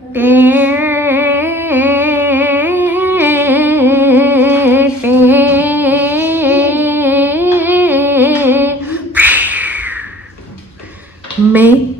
मैं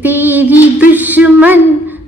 तेरी दुश्मन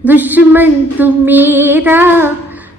दुश्मन तू मेरा,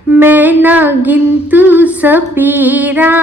मैं नागिन तू सपेरा,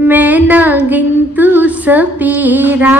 मैं नागिन तू सपेरा।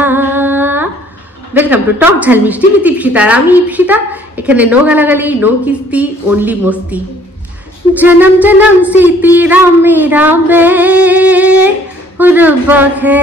वेलकाम टू टक झाल मिष्टी विद इप्सिता। আর আমি ইপ্সিতা। এখানে নো গালাগালি, নো কিস্তি, ओनली मस्ती। जन्म जन्म से तेरा मेरा रब्बा है।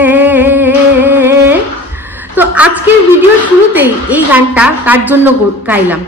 তো আজকের ভিডিও শুরুতেই এই গানটা কার জন্য গাইলাম?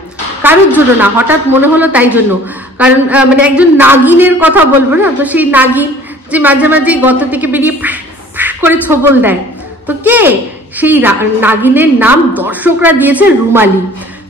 কারোর জন্য না, হঠাৎ মনে হলো তাই জন্য। কারণ মানে একজন নাগিনের কথা বলবো না, তো সেই নাগিন যে মাঝে মাঝে গত থেকে বেরিয়ে করে ছবল দেয়, তো কে সেই নাগিনের নাম দর্শকরা দিয়েছে রুমালি।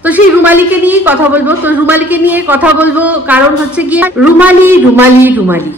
তো সেই রুমালিকে নিয়ে কথা বলবো। তো রুমালিকে নিয়ে কথা বলবো কারণ হচ্ছে গিয়ে Rumali Rumali Rumali.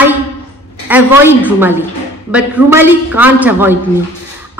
I avoid Rumali, but Rumali can't avoid me.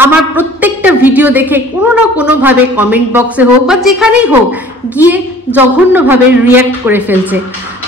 আমার প্রত্যেকটা ভিডিও দেখে কোনো না কোনোভাবে কমেন্ট বক্সে হোক বা যেখানেই হোক গিয়ে জঘন্যভাবে রিয়াক্ট করে ফেলছে।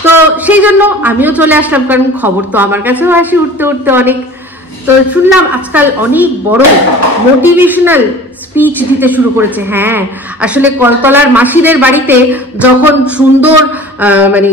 তো সেই জন্য আমিও চলে আসলাম, কারণ খবর তো আমার কাছেও আসি উঠতে উঠতে অনেক। তো শুনলাম আজকাল অনেক বড় মোটিভেশনাল স্পিচ দিতে শুরু করেছে। হ্যাঁ, আসলে কলতলার মাসিদের বাড়িতে যখন সুন্দর মানে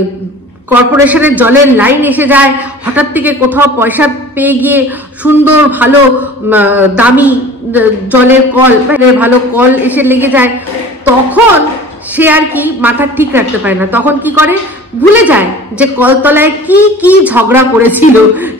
কর্পোরেশনের জলের লাইন এসে যায়, হঠাৎ থেকে কোথাও পয়সা পেয়ে গিয়ে সুন্দর ভালো দামি জলের কল, ভালো কল এসে লেগে যায়, তখন সে আর কি মাথা ঠিক রাখতে পারে না। তখন কি করে, ভুলে যায় যে কলতলায় কি কি ঝগড়া করেছিল,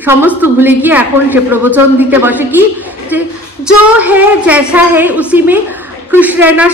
সমস্ত ভুলে গিয়ে এখন সে প্রবচন দিতে বসে কি যে जो है जैसा है उसी में खुश रहना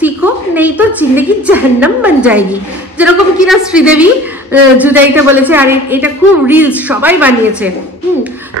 सीखो, नहीं तो जिंदगी जहन्नम बन जाएगी। যেরকম কিনা শ্রীদেবী জুদাইতে বলেছে, আর এটা খুব রিলস সবাই বানিয়েছে।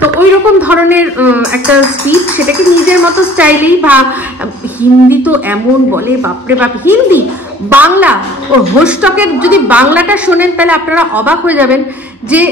তো ওই রকম ধরনের একটা স্পিচ, সেটাকে নিজের মতো স্টাইলেই বা হিন্দি তো এমন বলে, বাপরে বাপ। হিন্দি বাংলা ওর হোস্টকের যদি বাংলাটা শোনেন তাহলে আপনারা অবাক হয়ে যাবেন যে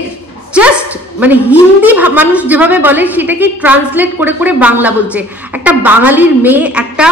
জাস্ট মানে হিন্দি মানুষ যেভাবে বলে সেটাকে ট্রান্সলেট করে করে বাংলা বলছে। একটা বাঙালির মেয়ে, একটা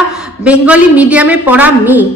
বেঙ্গলি মিডিয়ামে পড়া মেয়ে,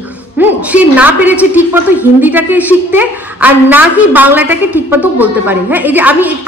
সে না পেরেছে ঠিকমতো হিন্দিটাকে শিখতে, আর না কি বাংলাটাকে ঠিকমতো বলতে পারে। হ্যাঁ, এই যে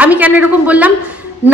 আমি কেন এরকম বললাম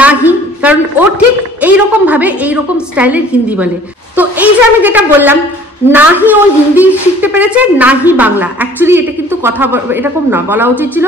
নাহি, কারণ ও ঠিক এইরকম ভাবে এইরকম স্টাইলের হিন্দি বলে। তো এই যে আমি যেটা বললাম, নাহি ও হিন্দি শিখতে পেরেছে, নাহি বাংলা। অ্যাকচুয়ালি এটা কিন্তু কথা এরকম না বলা উচিত ছিল।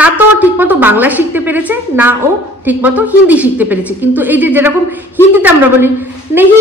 না তো ঠিকমতো বাংলা শিখতে পেরেছে, না ও ঠিকমতো হিন্দি শিখতে পেরেছে। কিন্তু এই যে যেরকম হিন্দিতে আমরা বলি নেহি,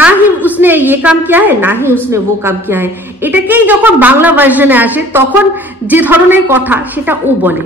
না হি উসনে ইয়ে কাম কিয়া হ্যায়, না হি উসনে ও কাম কিয়া হ্যায়, এটাকেই যখন বাংলা ভার্সনে আসে তখন যে ধরনের কথা সেটা ও বলে,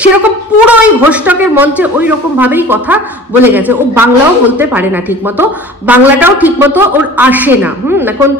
সেরকম পুরো ওই হোস্টকের মঞ্চে ওই রকম ভাবেই কথা বলে গেছে। ও বাংলাও বলতে পারে না ঠিকমতো, বাংলাটাও ঠিকমতো ওর আসে না। এখন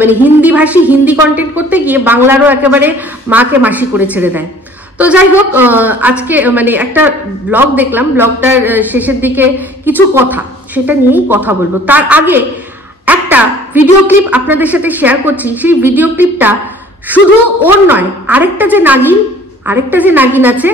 মানে হিন্দি ভাষী হিন্দি কন্টেন্ট করতে গিয়ে বাংলারও একেবারে মাকে মাসি করে ছেড়ে দেয়। তো যাই হোক, আজকে মানে একটা ব্লগ দেখলাম, ব্লগটার শেষের দিকে কিছু কথা, সেটা নিয়েই কথা বলবো। তার আগে একটা ভিডিও ক্লিপ আপনাদের সাথে শেয়ার করছি। সেই ভিডিও ক্লিপটা শুধু ওর নয়, আরেকটা যে নাগিন আছে,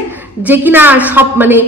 যে কিনা সব মানে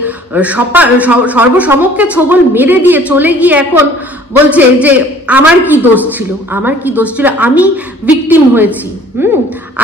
সর্বসমক্ষে ছবল মেরে দিয়ে চলে গিয়ে এখন বলছে যে আমার কি দোষ ছিল, আমার কি দোষ ছিল, আমি ভিকটিম হয়েছি।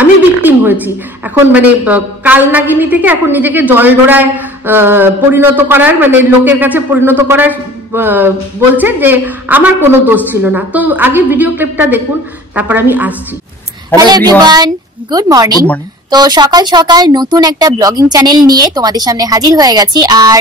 আমি ভিকটিম হয়েছি। এখন মানে কাল নাগিনী থেকে এখন নিজেকে জলডোরায় পরিণত করার, মানে লোকের কাছে পরিণত করার বলছে যে আমার কোনো দোষ ছিল না। তো আগে ভিডিও ক্লিপটা দেখুন, তারপর আমি আসছি। Hello everyone, good morning. তো সকাল সকাল নতুন একটা ব্লগিং চ্যানেল নিয়ে তোমাদের সামনে হাজির হয়ে গেছি। আর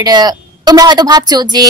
তোমরা হয়তো ভাবছো যে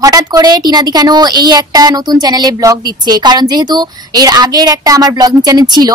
হঠাৎ করে টিনাদি কেন এই একটা নতুন চ্যানেলে ব্লগ দিচ্ছে, কারণ যেহেতু এর আগের একটা আমার ব্লগিং চ্যানেল ছিল,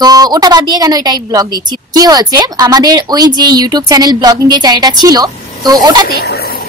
তো ওটা বাদ দিয়ে কেন এটাই ব্লগ দিচ্ছি। কি হয়েছে, আমাদের ওই যে ইউটিউব চ্যানেল ব্লগিং যে চ্যানেলটা ছিল, তো ওটাতে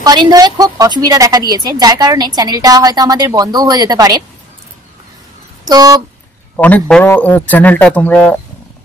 কদিন ধরে খুব অসুবিধা দেখা দিয়েছে, যার কারণে চ্যানেলটা হয়তো আমাদের বন্ধও হয়ে যেতে পারে। তো অনেক বড় চ্যানেলটা, তোমরা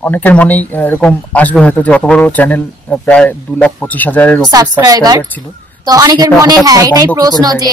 অনেকের মনেই এরকম আসবে হয়তো যে অত বড় চ্যানেল, প্রায় 2,25,000-এর উপরে সাবস্ক্রাইবার ছিল। তো অনেকের মনে হ্যাঁ এটাই প্রশ্ন যে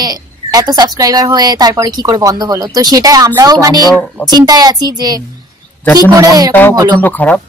এত সাবস্ক্রাইবার হয়ে তারপরে কি করে বন্ধ হলো। তো সেটাই আমরাও মানে চিন্তায় আছি যে কি করে এরকম হলো। প্রচন্ড খারাপ,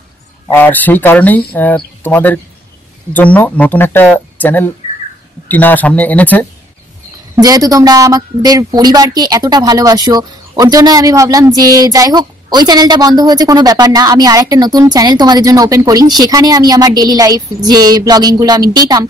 আর সেই কারণেই তোমাদের জন্য নতুন একটা চ্যানেল টিনা সামনে এনেছে। যেহেতু তোমরা আমাদের পরিবারকে এতটা ভালোবাসো, ওর জন্য আমি ভাবলাম যে যাই হোক ওই চ্যানেলটা বন্ধ হয়েছে কোনো ব্যাপার না, আমি আর একটা নতুন চ্যানেল তোমাদের জন্য ওপেন করি, সেখানে আমি আমার ডেইলি লাইফ যে ব্লগিং গুলো আমি দিতাম,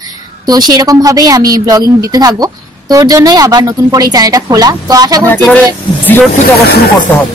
তো সেরকম ভাবেই আমি ব্লগিং দিতে থাকবো। তোর জন্যই আবার নতুন করে এই চ্যানেলটা খোলা। তো আশা করছি যে জিরো থেকে আবার শুরু করতে হবে।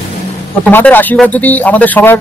তো তোমাদের আশীর্বাদ যদি আমাদের সবার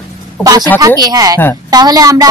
পাশে থাকে, হ্যাঁ, তাহলে আমরা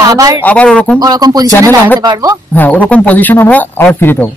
আবার ওরকম পজিশনে দাঁড়াতে পারবো। হ্যাঁ, ওরকম পজিশন আমরা আবার ফিরে পাবো।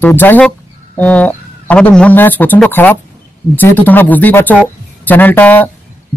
তো যাই হোক, আমাদের মন ম্যাচ প্রচন্ড খারাপ, যেহেতু তোমরা বুঝতেই পারছো চ্যানেলটা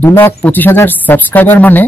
2,25,000 সাবস্ক্রাইবার মানে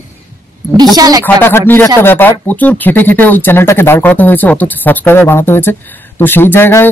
বিশাল খাটাখাটনির একটা ব্যাপার। প্রচুর খেটে খেটে ওই চ্যানেলটাকে দাঁড় করাতে হয়েছে, অত সাবস্ক্রাইবার বানাতে হয়েছে। তো সেই জায়গায়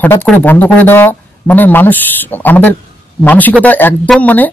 হঠাৎ করে বন্ধ করে দেওয়া মানে আমাদের মানসিকতা একদম মানে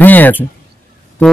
ভেঙে গেছে। তো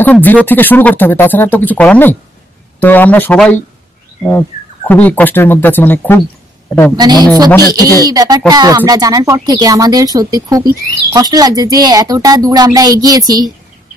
এখন জিরো থেকে শুরু করতে হবে, তাছাড়া তো কিছু করার নেই। তো আমরা সবাই খুবই কষ্টের মধ্যে আছি, মানে খুব মানে সত্যি এই ব্যাপারটা আমরা জানার পর থেকে আমাদের সত্যি খুবই কষ্ট লাগছে যে এতটা দূর আমরা এগিয়েছি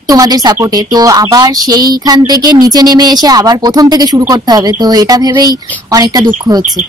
তোমাদের সাপোর্টে, তো আবার সেইখান থেকে নিচে নেমে এসে আবার প্রথম থেকে শুরু করতে হবে। তো এটা ভেবেই অনেকটা দুঃখ হচ্ছে।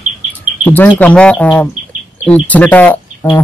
তো যাই হোক, আমরা এই ছেলেটা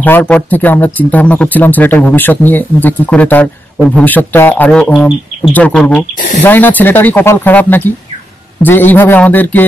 হওয়ার পর থেকে আমরা চিন্তা ভাবনা করছিলাম ছেলেটার ভবিষ্যৎ নিয়ে, যে কি করে ওর ভবিষ্যৎটা আরো উজ্জ্বল করব। জানি না ছেলেটারই কপাল খারাপ নাকি, যে এইভাবে আমাদেরকে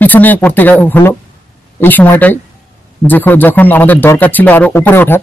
পিছনে পড়তে হলো এই সময়টাই, যখন আমাদের দরকার ছিল আরো উপরে ওঠার,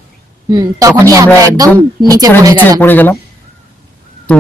তখনই আমরা একদম নিচে পড়ে গেলাম। তো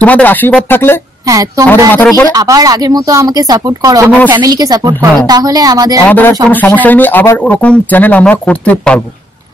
তোমাদের আশীর্বাদ থাকলে, হ্যাঁ, তোমরা যদি আবার আগের মতো আমাকে সাপোর্ট করো, আমার ফ্যামিলিকে সাপোর্ট করো, তাহলে আমাদের আর কোনো সমস্যা নেই, আবার ওরকম চ্যানেল আমরা করতে পারবো,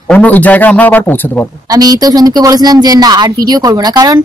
অন্য ওই জায়গায় আমরা আবার পৌঁছাতে পারবো। আমি তো সন্দীপকে বলেছিলাম যে না, আর ভিডিও করবো না, কারণ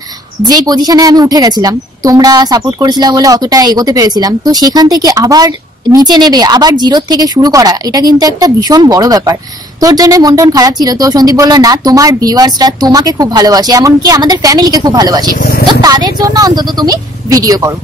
যে পজিশনে আমি উঠে গেছিলাম তোমরা সাপোর্ট করেছিলে বলে অতটা এগোতে পেরেছিলাম। তো সেখান থেকে আবার নিচে নেবে, আবার জিরো থেকে শুরু করা, এটা কিন্তু একটা ভীষণ বড় ব্যাপার। তোর জন্য মন টন খারাপ ছিল। তো সন্দীপ বললো না, তোমার ভিউয়ার্সরা তোমাকে খুব ভালোবাসে, এমনকি আমাদের ফ্যামিলিকে খুব ভালোবাসে, তো তাদের জন্য অন্তত তুমি ভিডিও করো।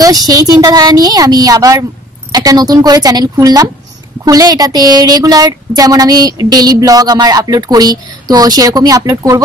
তো সেই চিন্তাধারা নিয়েই আমি আবার একটা নতুন করে চ্যানেল খুলে এটাতে রেগুলার যেমন আমি ডেইলি ব্লগ আমার আপলোড করি, তো সেরকমই আপলোড করব।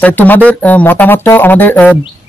তাই তোমাদের মতামতটাও আমাদের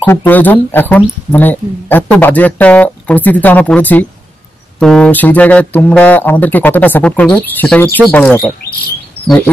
খুব প্রয়োজন এখন, মানে এত বাজে একটা পরিস্থিতিতে আমরা পড়েছি। তো সেই জায়গায় তোমরা আমাদেরকে কতটা সাপোর্ট করবে সেটাই হচ্ছে বড় ব্যাপার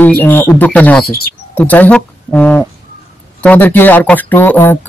এই উদ্যোগটা নেওয়াতে। তো যাই হোক, তোমাদেরকে আর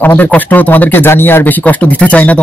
আমাদের কষ্ট তোমাদেরকে জানিয়ে আর বেশি কষ্ট দিতে চাই না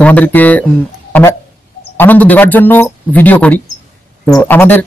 তোমাদেরকে আমরা আনন্দ দেওয়ার জন্য ভিডিও করি। তো আমাদের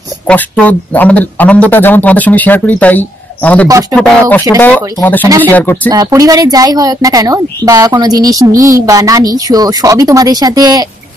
আনন্দটা যেমন তোমাদের সঙ্গে শেয়ার করি, তাই আমাদের কষ্টটাও তোমাদের সঙ্গে শেয়ার করছি। পরিবারে যাই হোক না কেন, বা কোনো জিনিস নিই বা না নিই, সবই তোমাদের সাথে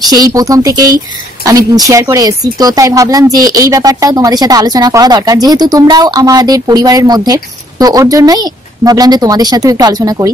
সেই প্রথম থেকেই আমি শেয়ার করে এসেছি। তো তাই ভাবলাম যে এই ব্যাপারটাও তোমাদের সাথে আলোচনা করা দরকার, যেহেতু তোমরাও আমাদের পরিবারের মধ্যে, তো ওর জন্যই ভাবলাম যে তোমাদের সাথে একটু আলোচনা করি।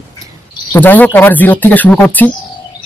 তো যাই হোক, আবার জিরো থেকে শুরু করছি,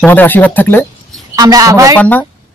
তোমাদের আশীর্বাদ থাকলে আমরা আবার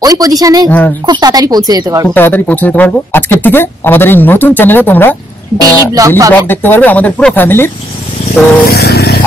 ওই পজিশনে খুব তাড়াতাড়ি পৌঁছে যেতে পারবো। আজকের থেকে আমাদের এই নতুন চ্যানেলে তোমরা ডেইলি ব্লগ দেখতে পারবে আমাদের পুরো ফ্যামিলির। তো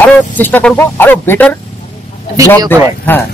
আরো চেষ্টা করব আরো বেটার ব্লগ দেওয়ার, হ্যাঁ,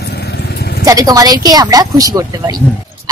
যাতে তোমাদেরকে আমরা খুশি করতে পারি।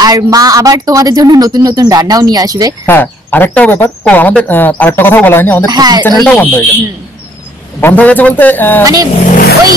আর মা আবার তোমাদের জন্য নতুন নতুন রান্নাও নিয়ে আসবে। হ্যাঁ, আরেকটাও ব্যাপার, আমাদের আরেকটা কথা বলা হয়নি, আমাদের চ্যানেলটাও বন্ধ হয়ে গেছে বলতে মানে ওই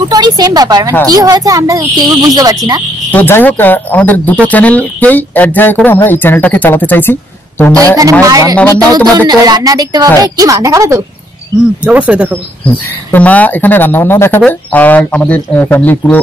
দুটোরই সেম ব্যাপার, মানে কি হয়েছে আমরা কেউ বুঝতে পারছি না। তো যাই হোক, আমাদের দুটো চ্যানেলকেই এক জায়গায় করে আমরা এই চ্যানেলটাকে চালাতে চাইছি। তো এখানে রান্না দেখতে পাবে, কি মা দেখাবে তো? অবশ্যই দেখাবো। তো মা এখানে রান্না বান্নাও দেখাবে, আর আমাদের ফ্যামিলি পুরো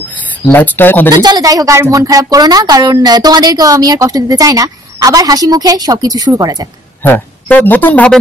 লাইফস্টাইল। চলো যাই হোক, আর মন খারাপ করো না, কারণ তোমাদেরকেও আমি আর কষ্ট দিতে চাই না। আবার হাসি মুখে সবকিছু শুরু করা যাক। হ্যাঁ, তো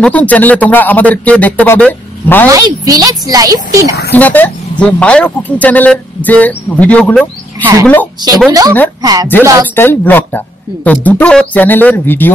নতুন চ্যানেলে তোমরা আমাদেরকে দেখতে পাবে মাই ভিলেজ লাইফ টিনাতে, যে মায়ের কুকিং চ্যানেলের যে ভিডিওগুলো সেগুলো, এবং টিনার যে লাইফস্টাইল ব্লগটা। তো দুটো চ্যানেলের ভিডিও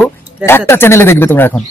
একটা চ্যানেলে দেখবে তোমরা এখন।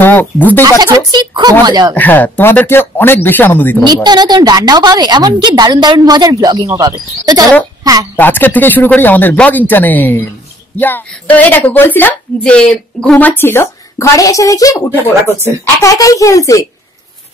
তো বুঝতেই পারছো খুব মজা হবে। হ্যাঁ, তোমাদেরকে অনেক বেশি আনন্দ দিতে পারবে, নিত্য নতুন রান্নাও পাবে, এমনকি দারুণ দারুণ মজার ব্লগিংও পাবে। তো চলো, হ্যাঁ, আজকের থেকে শুরু করি আমাদের ব্লগিং চ্যানেল। তো এই দেখো, বলছিলাম যে ঘুমাচ্ছিল, ঘরে এসে দেখি উঠে পড়া করছে, একা একাই খেলছে।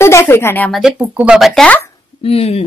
তো দেখো এখানে আমাদের পুক্কু বাবাটা,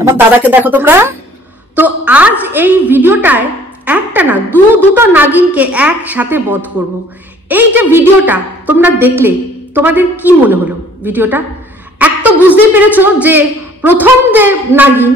আমার দাদাকে দেখো তোমরা। তো আজ এই ভিডিওটায় একটা না দুটো নাগিনকে একসাথে বধ করব। এই যে ভিডিওটা তোমরা দেখলে, তোমাদের কি মনে হলো ভিডিওটা? এক তো বুঝতেই পেরেছো যে প্রথম যে নাগিন,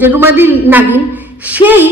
যে রুমাদির নাগিন, সেই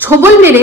ছবল মেরে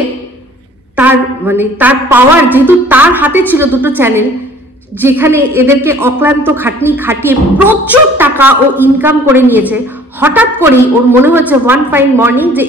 তার পাওয়ার, যেহেতু তার হাতে ছিল দুটো চ্যানেল, যেখানে এদেরকে অক্লান্ত খাটনি খাটিয়ে প্রচুর টাকা ও ইনকাম করে নিয়েছে, হঠাৎ করেই ওর মনে হচ্ছে ওয়ান ফাইন মর্নিং যে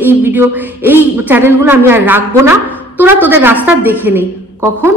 এই চ্যানেলগুলো আমি আর রাখবো না, তোরা তোদের রাস্তা দেখে নে। কখন?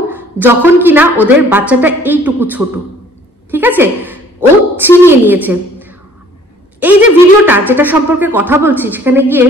যখন কিনা ওদের বাচ্চাটা এইটুকু ছোট, ঠিক আছে, ও ছিনিয়ে নিয়েছে। এই যে ভিডিওটা যেটা সম্পর্কে কথা বলছি, সেখানে গিয়ে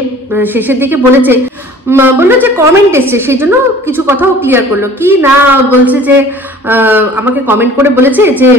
শেষের দিকে বললো যে কমেন্ট এসছে, সেই জন্য কিছু কথাও ক্লিয়ার করলো। কি না বলছে যে আমাকে কমেন্ট করে বলেছে যে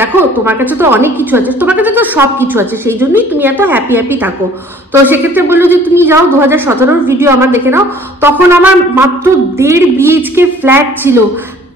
দেখো তোমার কাছে তো অনেক কিছু আছে, তোমার কাছে তো সব কিছু আছে, সেই জন্যই তুমি এত হ্যাপি থাকো। তো সেক্ষেত্রে বললো যে তুমি যাও 2017 ভিডিও আমার দেখে নাও, তখন আমার মাত্র 1.5 BHK ফ্ল্যাট ছিল,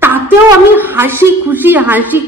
তাতেও আমি হাসি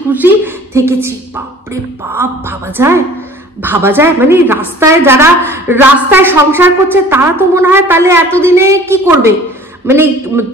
খুশি থেকেছি। বাপরে বাপ, ভাবা যায় মানে যারা রাস্তায় সংসার করছে তারা তো মনে হয় তাহলে এতদিনে কি করবে, মানে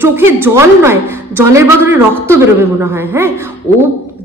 চোখে জল নয়, জলের বদলে রক্ত বেরোবে মনে হয়। হ্যাঁ, ও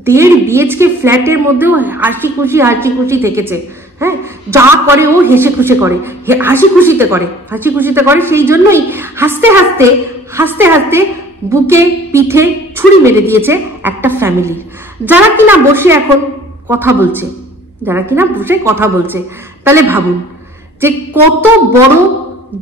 1.5 BHK ফ্ল্যাটের মধ্যেও হাসি খুশি থেকেছে। হ্যাঁ, যা করে ও হাসি খুশিতে করে, সেই জন্যই হাসতে হাসতে বুকে পিঠে ছুরি মেরে দিয়েছে একটা ফ্যামিলি, যারা কিনা বসে এখন কথা বলছে। তাহলে ভাবুন যে কত বড়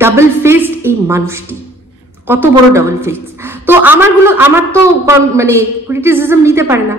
ডাবল ফেসড এই মানুষটি, কত বড় ডাবল ফেস। তো আমার তো মানে ক্রিটিসিজম নিতে পারে না,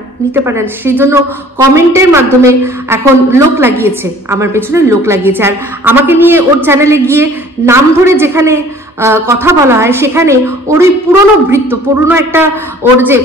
সেই জন্য কমেন্টের মাধ্যমে এখন লোক লাগিয়েছে, আমার পেছনে লোক লাগিয়েছে। আর আমাকে নিয়ে ওর চ্যানেলে গিয়ে নাম ধরে যেখানে কথা বলা হয়, সেখানে ওর ওই পুরনো একটা ওর যে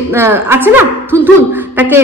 আছে না থুনথুন, তাকে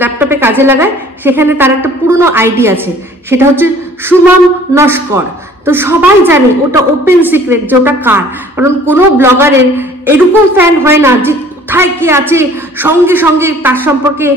ল্যাপটপে কাজে লাগায়, সেখানে তার একটা পুরনো আইডি আছে, সেটা হচ্ছে সুমন নস্কর। তো সবাই জানে ওটা ওপেন সিক্রেট যে ওটা কার, কারণ কোনো ব্লগারের এরকম ফ্যান হয় না যে কোথায় কে আছে সঙ্গে তার সম্পর্কে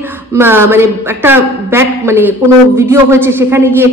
মানে একটা মানে কোনো ভিডিও হয়েছে সেখানে গিয়ে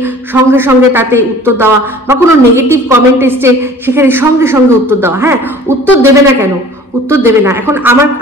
সঙ্গে তাতে উত্তর দেওয়া, বা কোনো নেগেটিভ কমেন্ট এসছে সেখানে সঙ্গে উত্তর দেওয়া। হ্যাঁ, উত্তর দেবে না কেন? উত্তর দেবে না। এখন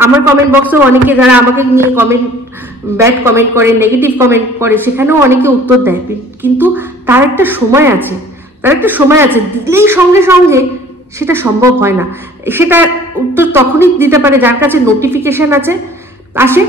আমার কমেন্ট বক্সেও অনেকে যারা আমাকে নিয়ে ব্যাড কমেন্ট করে, নেগেটিভ কমেন্ট করে, সেখানেও অনেকে উত্তর দেয়, কিন্তু তার একটা সময় আছে, দিলেই সঙ্গে সেটা সম্ভব হয় না। সেটা উত্তর তখনই দিতে পারে যার কাছে নোটিফিকেশন আসে।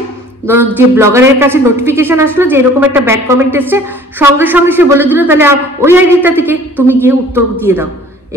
যে ব্লগারের কাছে নোটিফিকেশন আসলো যে এরকম একটা ব্যাড কমেন্ট এসছে, সঙ্গে সে বলে দিল তাহলে ওই আইডিটা থেকে তুমি গিয়ে উত্তর দিয়ে দাও,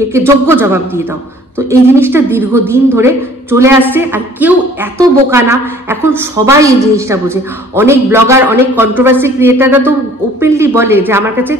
একে যোগ্য জবাব দিয়ে দাও। তো এই জিনিসটা দীর্ঘদিন ধরে চলে আসছে, আর কেউ এত বোকা না, এখন সবাই এই জিনিসটা বোঝে। অনেক ব্লগার, অনেক কন্ট্রোভার্সি ক্রিয়েটাররা তো ওপেনলি বলে যে আমার কাছে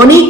অনেক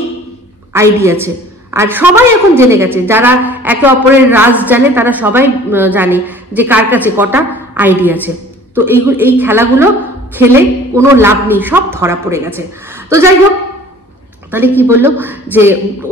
আইডি আছে, আর সবাই এখন জেনে গেছে, যারা একে অপরের রাজ জানে তারা সবাই জানে যে কার কাছে কটা আইডি আছে। তো এই খেলাগুলো খেলে কোনো লাভ নেই, সব ধরা পড়ে গেছে। তো যাই হোক, তাহলে কি বললো যে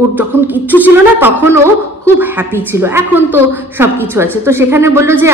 ওর যখন কিচ্ছু ছিল না তখন ও খুব হ্যাপি ছিল, এখন তো সব কিছু আছে। তো সেখানে বললো যে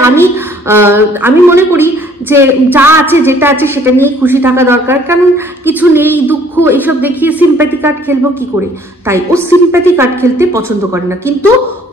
আমি মনে করি যে যা আছে যেটা আছে সেটা নিয়ে খুশি থাকা দরকার, কারণ কিছু নেই, দুঃখ এইসব দেখিয়ে সিম্প্যাথি কার্ড খেলবো কি করে। তাই ও সিম্প্যাথি কার্ড খেলতে পছন্দ করে না, কিন্তু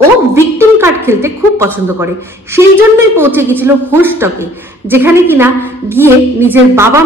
ও ভিকটিম কার্ড খেলতে খুব পছন্দ করে। সেই জন্যই পৌঁছে গেছিল হোস্টকে, যেখানে কিনা গিয়ে নিজের বাবা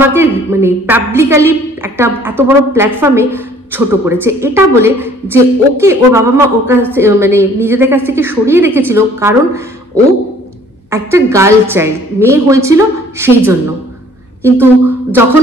মাকে পাবলিকালি একটা এত বড় প্ল্যাটফর্মে ছোট করেছে, এটা বলে যে ওকে ওর বাবা মা ওর কাছে নিজেদের কাছ থেকে সরিয়ে রেখেছিল, কারণ ও একটা গার্ল চাইল্ড, মেয়ে হয়েছিল সেই জন্য। কিন্তু যখন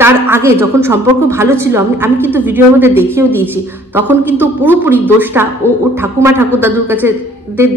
তার আগে যখন সম্পর্ক ভালো ছিল, আমি কিন্তু ভিডিওর মধ্যে দেখিয়েও দিয়েছি, তখন কিন্তু পুরোপুরি দোষটা ও ঠাকুমা ঠাকুর দাদুর কাছে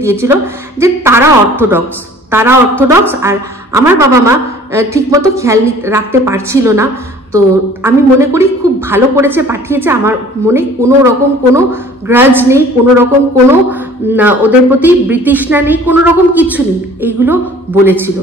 দিয়েছিল যে তারা অর্থোডক্স আর আমার বাবা মা ঠিকমতো খেয়াল রাখতে পারছিল না। তো আমি মনে করি খুব ভালো করেছে, পাঠিয়েছে। আমার মনে কোনো রকম কোনো গ্রাজ নেই, কোনো রকম কোনো ওদের প্রতি বিতৃষ্ণা নেই, কোনো রকম কিছু নেই, এইগুলো বলেছিল।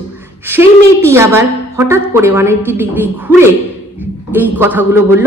সেই মেয়েটি আবার হঠাৎ করে 180 ডিগ্রি ঘুরে এই কথাগুলো বলল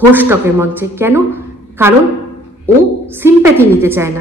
হোস্টকের মঞ্চে। কেন? কারণ ও সিম্প্যাথি নিতে চায়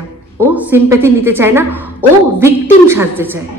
না, ও ভিকটিম সাজতে চায়।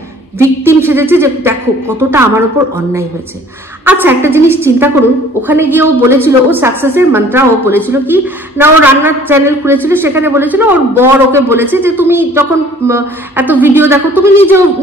ভিকটিম সেজেছে যে দেখো কতটা আমার উপর অন্যায় হয়েছে। আচ্ছা, একটা জিনিস চিন্তা করুন, ওখানে গিয়ে ও বলেছিল, ও সাকসেসের মন্ত্রা ও বলেছিল কি না, ও রান্নার চ্যানেল খুলেছিল, সেখানে বলেছিল ওর বর ওকে বলেছে যে তুমি যখন এত ভিডিও দেখো তুমি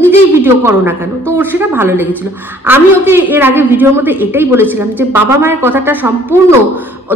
নিজেই ভিডিও করো না কেন। তো ওর সেটা ভালো লেগেছিল। আমি ওকে এর আগে ভিডিওর মধ্যে এটাই বলেছিলাম যে বাবা মায়ের কথাটা সম্পূর্ণ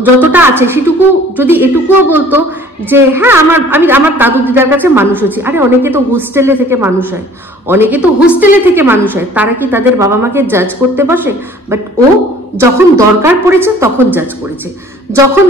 যতটা আছে সেটুকু যদি এটুকুও বলতো যে হ্যাঁ আমার দাদু দিদার কাছে মানুষ হচ্ছে। আরে অনেকে তো হোস্টেলে থেকে মানুষ হয়, তারা কি তাদের বাবা মাকে জাজ করতে বসে? বাট ও যখন দরকার পড়েছে তখন জাজ করেছে। যখন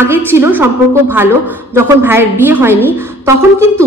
আগে ছিল সম্পর্ক ভালো, যখন ভাইয়ের বিয়ে হয়নি, তখন কিন্তু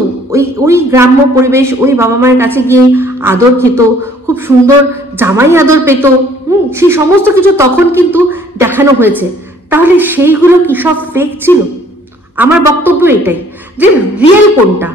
ওই গ্রাম্য পরিবেশ, ওই বাবা মায়ের কাছে গিয়ে আদর খেত, খুব সুন্দর জামাই আদর পেত, সেই সমস্ত কিছু তখন কিন্তু দেখানো হয়েছে। তাহলে সেইগুলো কি সব ফেক ছিল? আমার বক্তব্য এটাই যে রিয়েল কোনটা,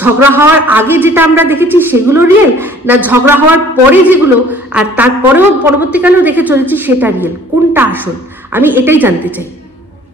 ঝগড়া হওয়ার আগে যেটা আমরা দেখেছি সেগুলো রিয়েল, না ঝগড়া হওয়ার পরে যেগুলো আর তারপরেও পরবর্তীকালেও দেখে চলেছি সেটা রিয়েল, কোনটা আসল? আমি এটাই জানতে চাই,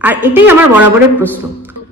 আর এটাই আমার বরাবরের প্রশ্ন।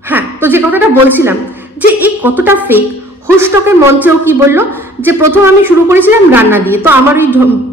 হ্যাঁ, তো যে কথাটা বলছিলাম যে এই কতটা ফেক, হোস্টকের মঞ্চেও কি বললো যে প্রথম আমি শুরু করেছিলাম রান্না দিয়ে, তো আমার ওই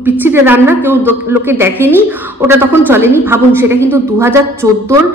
পিচ্ছিদের রান্না কেউ লোকে দেখেনি, ওটা তখন চলেনি। ভাবুন, সেটা কিন্তু 2014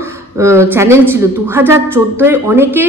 চ্যানেল ছিল। 2014 অনেকে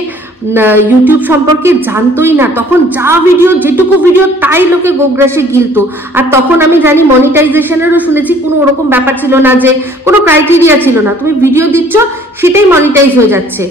ইউটিউব সম্পর্কে জানতোই না, তখন যা ভিডিও, যেটুকু ভিডিও তাই লোকে গোগ্রাসে গিলতো। আর তখন আমি জানি মনিটাইজেশনেরও শুনেছি কোনো ওরকম ব্যাপার ছিল না, যে কোনো ক্রাইটেরিয়া ছিল না, তুমি ভিডিও দিচ্ছ সেটাই মনিটাইজ হয়ে যাচ্ছে।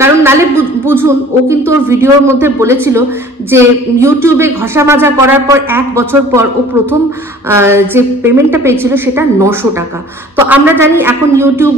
কারণ নালে বুঝুন, ও কিন্তু ওর ভিডিওর মধ্যে বলেছিল যে ইউটিউবে ঘষা মাজা করার পর 1 বছর পর ও প্রথম যে পেমেন্টটা পেয়েছিল সেটা 900 টাকা। তো আমরা জানি এখন ইউটিউব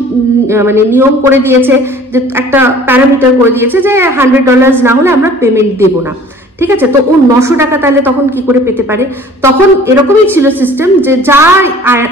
মানে নিয়ম করে দিয়েছে, যে একটা প্যারামিটার করে দিয়েছে যে $100 না হলে আমরা পেমেন্ট দেব না। ঠিক আছে, তো ও 900 টাকা তাহলে তখন কি করে পেতে পারে? তখন এরকমই ছিল সিস্টেম যে যা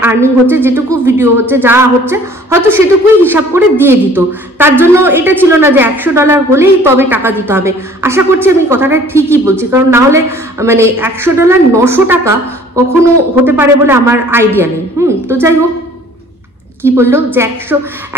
আর্নিং হচ্ছে, যেটুকু ভিডিও হচ্ছে, যা হচ্ছে হয়তো সেটুকুই হিসাব করে দিয়ে দিত। তার জন্য এটা ছিল না যে $100 হলেই তবে টাকা দিতে হবে। আশা করছি আমি কথাটা ঠিকই বলছি, কারণ না হলে মানে $100 900 টাকা কখনো হতে পারে বলে আমার আইডিয়া নেই। তো যাই হোক, কি বললো যে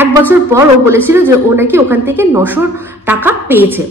1 বছর পর ও বলেছিল যে ও নাকি ওখান থেকে 900 টাকা পেয়েছে।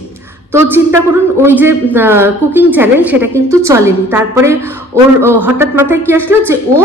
তো চিন্তা করুন, ওই যে কুকিং চ্যানেল সেটা কিন্তু চলেনি। তারপরে ওর হঠাৎ মাথায় কি আসলো যে ও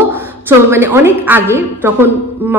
মানে অনেক আগে যখন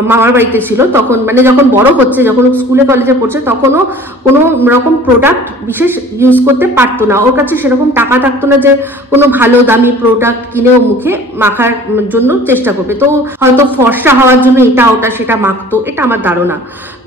মামার বাড়িতে ছিল, তখন মানে যখন বড় হচ্ছে, যখন স্কুলে কলেজে পড়ছে, তখনও কোনো রকম প্রোডাক্ট বিশেষ ইউজ করতে পারতো না। ওর কাছে সেরকম টাকা থাকতো না যে কোনো ভালো দামি প্রোডাক্ট কিনেও মুখে মাখার জন্য চেষ্টা করবে। তো হয়তো ফর্সা হওয়ার জন্য এটা ওটা সেটা মাখতো, এটা আমার ধারণা।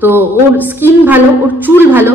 তো ওর স্কিন ভালো, ওর চুল ভালো,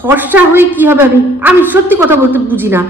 ফর্সা হয়ে কি হবে আমি সত্যি কথা বলতে বুঝি না,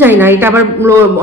জানি না। এটা আবার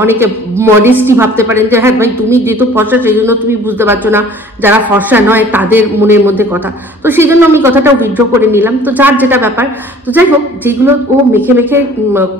অনেকে মডেস্টি ভাবতে পারেন যে হ্যাঁ ভাই তুমি যেহেতু ফর্সা সেই জন্য তুমি বুঝতে পারছো না, যারা ফর্সা নয় তাদের মনের মধ্যে কথা। তো সেই জন্য আমি কথাটা উইথড্র করে নিলাম। তো যার যেটা ব্যাপার, তো যাই হোক, যেগুলো ও মেখে মেখে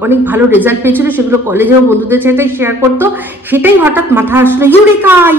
অনেক ভালো রেজাল্ট পেয়েছিল সেগুলো কলেজেও বন্ধুদের সাথে শেয়ার করতো, সেটাই হঠাৎ মাথা আসলো,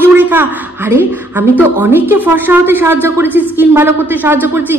ইউরেকা, আরে আমি তো অনেককে ফর্সা হতে সাহায্য করেছি, স্কিন ভালো করতে সাহায্য করেছি,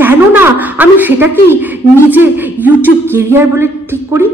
কেন না আমি সেটাকেই নিজে ইউটিউব কেরিয়ার বলে ঠিক করি।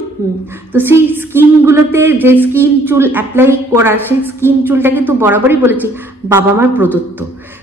তো সেই স্কিনগুলোতে যে স্কিন চুল অ্যাপ্লাই করার, সেই স্কিন চুলটা কিন্তু বরাবরই বলেছি বাবা মার প্রদত্ত।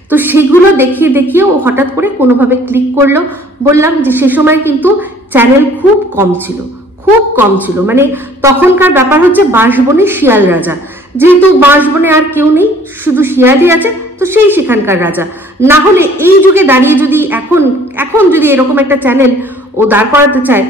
তো সেগুলো দেখিয়ে ও হঠাৎ করে কোনোভাবে ক্লিক করলো। বললাম যে সে সময় কিন্তু চ্যানেল খুব কম ছিল, মানে তখনকার ব্যাপার হচ্ছে বাঁশবনে শিয়াল রাজা, যেহেতু বাঁশবনে আর কেউ নেই, শুধু শিয়ালই আছে, তো সেই সেখানকার রাজা। না হলে এই যুগে দাঁড়িয়ে যদি এখন যদি এরকম একটা চ্যানেল ও দাঁড় করাতে চায়,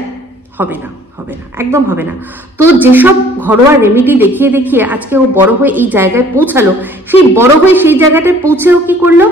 হবে না, একদম হবে না। তো যেসব ঘরোয়া রেমেডি দেখিয়ে আজকে ও বড় হয়ে এই জায়গায় পৌঁছালো, সেই বড় হয়ে সেই জায়গাটায় পৌঁছেও কি করলো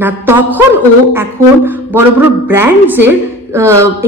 না, তখন ও এখন বড় বড় ব্র্যান্ডসের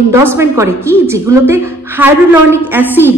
এন্ডোর্সমেন্ট করে, কি যেগুলোতে হাইড্রোলনিক অ্যাসিড,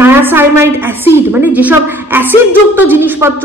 নায়াসাইমাইড অ্যাসিড, মানে যেসব অ্যাসিড যুক্ত জিনিসপত্র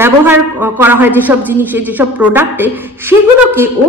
ব্যবহার করা হয় যেসব জিনিসে, যেসব প্রোডাক্টে, সেগুলোকে ও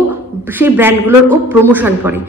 সেই ব্র্যান্ডগুলোর ও প্রমোশন করে।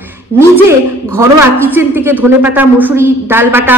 নিজে ঘরোয়া কিচেন থেকে ধনেপাতা মুসুরি ডাল বাটা,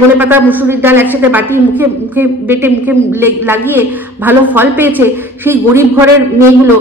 ধনেপাতা মুসুরির ডাল একসাথে বাটিয়ে মুখে বেটে মুখে লাগিয়ে ভালো ফল পেয়েছে সেই গরিব ঘরের মেয়েগুলো,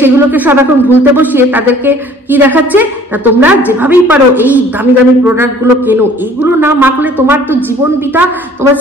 সেগুলোকে সব এখন ভুলতে বসিয়ে তাদেরকে কি দেখাচ্ছে না, তোমরা যেভাবেই পারো এই দামি দামি প্রোডাক্টগুলো কেনো, এইগুলো না মাখলে তোমার তো জীবন বৃথা, তোমার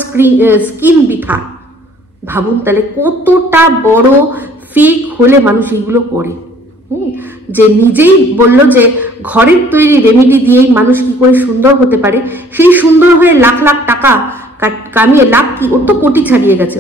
স্কিন বৃথা। ভাবুন তাহলে কতটা বড় ফেক হলে মানুষ এইগুলো করে। যে নিজেই বললো যে ঘরের তৈরি রেমেডি দিয়েই মানুষ কি করে সুন্দর হতে পারে, সেই সুন্দর হয়ে লাখ লাখ টাকা কামিয়ে, লাখ কি, ওর তো কোটি ছাড়িয়ে গেছে,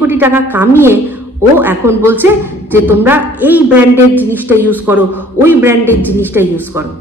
কোটি টাকা কামিয়ে ও এখন বলছে যে তোমরা এই ব্র্যান্ডের জিনিসটা ইউজ করো, ওই ব্র্যান্ডের জিনিসটা ইউজ করো,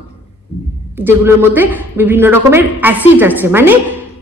যেগুলোর মধ্যে বিভিন্ন রকমের অ্যাসিড আছে, মানে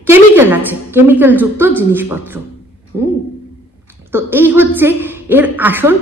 কেমিক্যাল আছে, কেমিক্যাল যুক্ত জিনিসপত্র। তো এই হচ্ছে এর আসল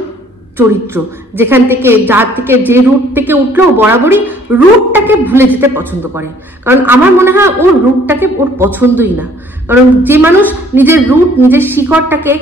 চরিত্র, যেখান থেকে যার থেকে যে রুট থেকে উঠলো বরাবরই রুটটাকে ভুলে যেতে পছন্দ করে। কারণ আমার মনে হয় ওর রুটটাকে ওর পছন্দই না। কারণ যে মানুষ নিজের রুট নিজের শিকড়টাকে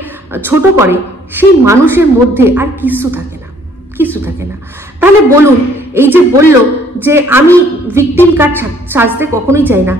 ছোট করে সেই মানুষের মধ্যে আর কিছু থাকে না, কিছু থাকে না। তাহলে বলুন, এই যে বললো যে আমি ভিকটিম কার্ড সাজতে কখনোই চাই না,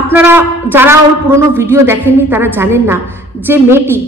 আপনারা যারা ওর পুরোনো ভিডিও দেখেননি তারা জানেন না যে মেয়েটি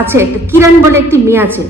আছে, কিরণ বলে একটি মেয়ে আছে,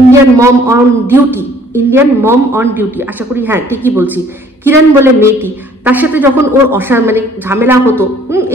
Indian mom on duty, Indian mom on duty, আশা করি হ্যাঁ ঠিকই বলছি, কিরণ বলে মেয়েটি, তার সাথে যখন ওর মানে ঝামেলা হতো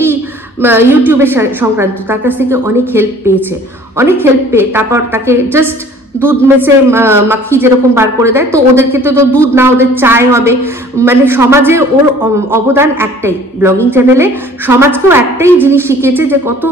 এই ইউটিউবের সংক্রান্ত, তার কাছ থেকে অনেক হেল্প পেয়েছে, অনেক হেল্প পেয়ে তারপর তাকে জাস্ট দুধ মেচে মাখি যেরকম বার করে দেয়, তো ওদের ক্ষেত্রে তো দুধ না, ওদের চায় হবে। মানে সমাজে ওর অবদান একটাই, ব্লগিং চ্যানেলে সমাজকেও একটাই জিনিস শিখিয়েছে যে কত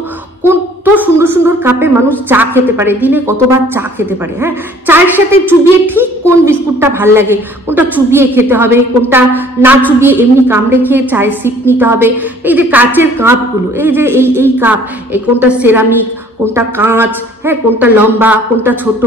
সুন্দর সুন্দর কাপে মানুষ চা খেতে পারে, দিনে কতবার চা খেতে পারে। হ্যাঁ, চায়ের সাথে চুবিয়ে ঠিক কোন বিস্কুটটা ভাল লাগে, কোনটা চুবিয়ে খেতে হবে, কোনটা না চুবিয়ে এমনি কামড়ে খেয়ে চায়ের সিপ নিতে হবে। এই যে কাচের কাপগুলো, এই যে এই কাপ, এই কোনটা সেরামিক, কোনটা কাঁচ, হ্যাঁ কোনটা লম্বা, কোনটা ছোট,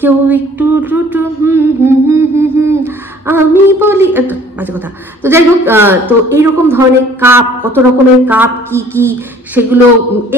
কেউ একটু আমি বলি, বাজে কথা। তো যাই হোক, তো এইরকম ধরনের কাপ, কত রকমের কাপ কি কি, সেগুলো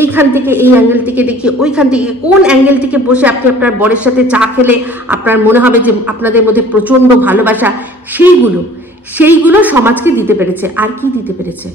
এইখান থেকে এই অ্যাঙ্গেল থেকে দেখিয়ে ওইখান থেকে কোন অ্যাঙ্গেল থেকে বসে আপনি আপনার বরের সাথে চা খেলে আপনার মনে হবে যে আপনাদের মধ্যে প্রচন্ড ভালোবাসা, সেইগুলো সমাজকে দিতে পেরেছে। আর কি দিতে পেরেছে,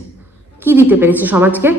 কি দিতে পেরেছে সমাজকে?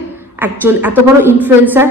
একজন এত বড় ইনফ্লুয়েন্সার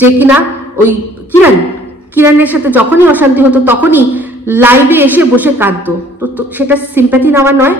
যে কিনা ওই কিরণের সাথে যখনই অশান্তি হতো তখনই লাইভে এসে বসে কাঁদতো, তো সেটা সিম্প্যাথি নেওয়া নয়।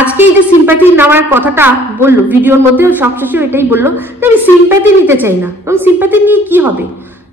আজকে এই যে সিম্প্যাথি নেওয়ার কথাটা বললো ভিডিওর মধ্যে, সবশেষে এটাই বললো যে আমি সিম্প্যাথি নিতে চাই না, কারণ সিম্প্যাথি নিয়ে কি হবে?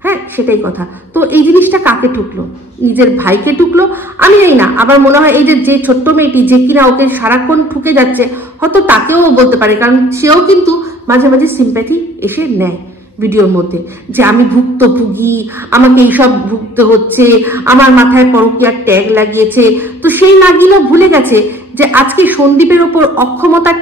হ্যাঁ, সেটাই কথা। তো এই জিনিসটা কাকে ঠুকলো? নিজের ভাইকে ঠুকলো, আমি জানি না। আবার মনে হয় এই যে ছোট্ট মেয়েটি যে কিনা ওকে সারাক্ষণ ঠুকে যাচ্ছে, হয়তো তাকেও বলতে পারে, কারণ সেও কিন্তু মাঝে মাঝে সিম্প্যাথি এসে নেয় ভিডিওর মধ্যে, যে আমি ভুক্তভোগী, আমাকে এইসব ভুগতে হচ্ছে, আমার মাথায় পরকীয়ার ট্যাগ লাগিয়েছে। তো সেই নাগিনা ভুলে গেছে যে আজকে সন্দীপের ওপর অক্ষমতার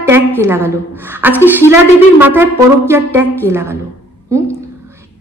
ট্যাগ কে লাগালো, আজকে শিলা দেবীর মাথায় পরকীয়ার ট্যাগ কে লাগালো।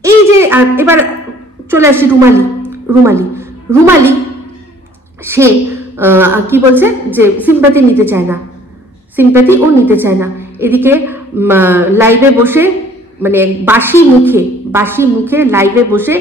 এই যে এবার চলে আসি রুমালি, সে কি বলছে যে সিম্প্যাথি নিতে চায় না, সিম্প্যাথি ও নিতে চায় না। এদিকে লাইভে বসে, মানে বাসি মুখে লাইভে বসে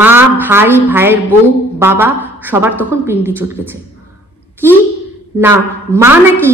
মা, ভাইয়ের বউ, বাবা সবার তখন পিন্ডি চটকেছে। কি না, মা নাকি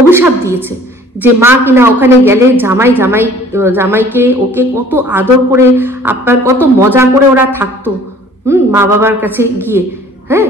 অভিশাপ দিয়েছে যে মা কিনা ওখানে গেলে জামাইকে ওকে কত আদর করে, আপনার কত মজা করে ওরা থাকতো মা বাবার কাছে গিয়ে। হ্যাঁ,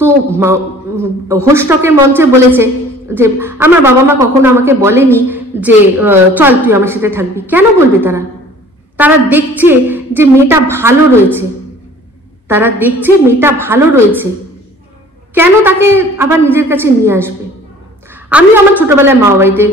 তো হোস্টকের মঞ্চে বলেছে যে আমার বাবা মা কখনো আমাকে বলেনি যে চল তুই আমার সাথে থাকবি। কেন বলবে? তারা দেখছে যে মেয়েটা ভালো রয়েছে, কেন তাকে আবার নিজের কাছে নিয়ে আসবে? আমি আমার ছোটবেলায় মামা বাড়িতে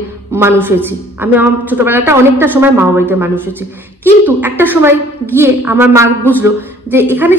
মানুষ হয়েছি, আমি আমার ছোটবেলাটা অনেকটা সময় মামা বাড়িতে মানুষ হয়েছি, কিন্তু একটা সময় গিয়ে আমার মা বুঝলো যে এখানে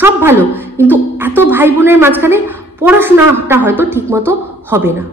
সব ভালো, কিন্তু এত ভাই বোনের মাঝখানে পড়াশোনাটা হয়তো ঠিকমতো হবে না,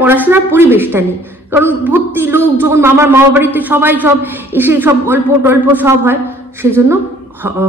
পড়াশোনার পরিবেশটা নেই। কারণ ভর্তি লোকজন, আমার মামা বাড়িতে সবাই সব এসে সব গল্প টল্প সব হয়, সেজন্য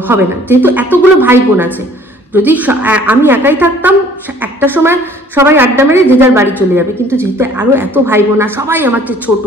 হবে না। যেহেতু এতগুলো ভাই বোন আছে, যদি আমি একাই থাকতাম একটা সময় সবাই আড্ডা মেরে যে যার বাড়ি চলে যাবে, কিন্তু যেহেতু আরো এত ভাই বোন আর সবাই আমার চেয়ে ছোট,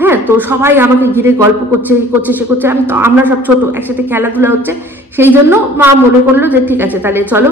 হ্যাঁ, তো সবাই আমাকে ঘিরে গল্প করছে, সে করছে, আমরা সব ছোট, একসাথে খেলাধুলা হচ্ছে, সেই জন্য মা মনে করলো যে ঠিক আছে তাহলে চলো।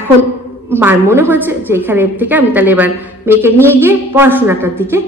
এখন মার মনে হয়েছে যে এখানে থেকে আমি তাহলে এবার মেয়েকে নিয়ে গিয়ে পড়াশোনাটার দিকে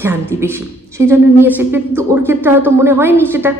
ধ্যান দিই বেশি, সেই জন্য নিয়ে এসে। কিন্তু ওর ক্ষেত্রে হয়তো মনে হয়নি সেটা,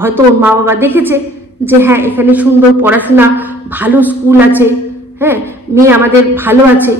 হয়তো ওর মা বাবা দেখেছে যে হ্যাঁ এখানে সুন্দর পড়াশোনা, ভালো স্কুল আছে, হ্যাঁ মেয়ে আমাদের ভালো আছে,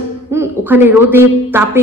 ওখানে রোদে তাপে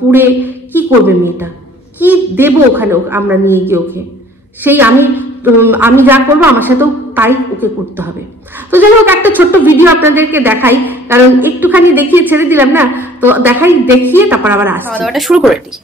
পুড়ে কি করবে মেয়েটা, কি দেবো ওখানে আমরা নিয়ে গিয়ে ওকে? সেই আমি যা করবো আমার সাথেও তাই ওকে করতে হবে। তো যাই হোক, একটা ছোট্ট ভিডিও আপনাদেরকে দেখাই, কারণ একটুখানি দেখিয়ে ছেড়ে দিলাম না, তো দেখিয়ে তারপর আবার আসছি, শুরু করে দিই।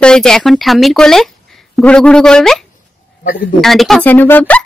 তো এই যে এখন ঠাম্মির কোলে ঘুরো ঘুরো করবে আমাদের কিচেনু বাবা।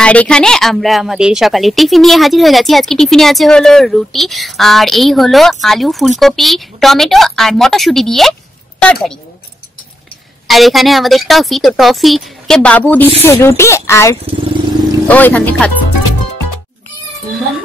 আর এখানে আমরা আমাদের সকালে টিফিন নিয়ে হাজির হয়ে গেছি। আজকে টিফিনে আছে হলো রুটি, আর এই হলো আলু, ফুলকপি, টমেটো আর মটরশুঁটি দিয়ে তরকারি। আর এখানে আমাদের টফি, তো টফি কে বাবু দিচ্ছে রুটি, আর ও এখান থেকে খাচ্ছে।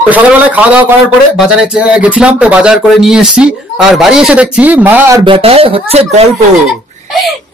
তো সকালবেলায় খাওয়া দাওয়া করার পরে বাজারে গেছিলাম, তো বাজার করে নিয়ে এসেছি। আর বাড়ি এসে দেখছি মা আর বেটায় হচ্ছে গল্প,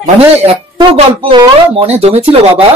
মানে এত গল্প মনে জমেছিল বাবা।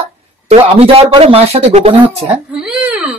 তো আমি যাওয়ার পরে মায়ের সাথে গোপনে হচ্ছে।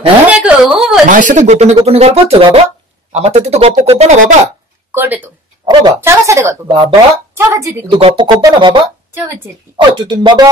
হ্যাঁ, মায়ের সাথে গোপনে গোপনে গল্প হচ্ছে বাবা। আমার সাথে তো গল্প করবো না বাবা? করবে তো বাবা, সবার সাথে গল্প বাবা, তো গল্প করবো না বাবা? ও তুতুন বাবা,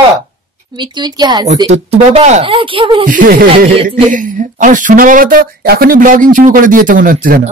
বাবা আমার সোনা বাবা তো এখনই ব্লগিং শুরু করে দিয়েছে মনে হচ্ছে যেন।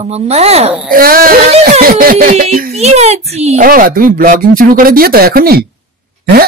বাবা তুমি ব্লগিং শুরু করে দিয়ে তো এখনই? হ্যাঁ,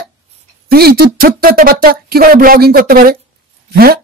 তুই ছোট্ট একটা বাচ্চা কি করে ব্লগিং করতে পারে? হ্যাঁ,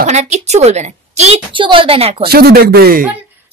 এখন আর কিচ্ছু বলবে না, কিচ্ছু বলবে না, এখন শুধু দেখবে।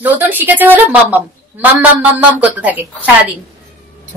নতুন শিখেছে হলো মাম্মাম মাম্মাম মাম্মাম করতে থাকে সারাদিন।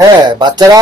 হ্যাঁ, বাচ্চারা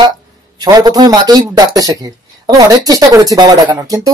সবার প্রথমে মাকেই ডাকতে শেখে। আমি অনেক চেষ্টা করেছি বাবা ডাকানোর, কিন্তু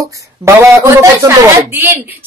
বাবা এখনো পর্যন্ত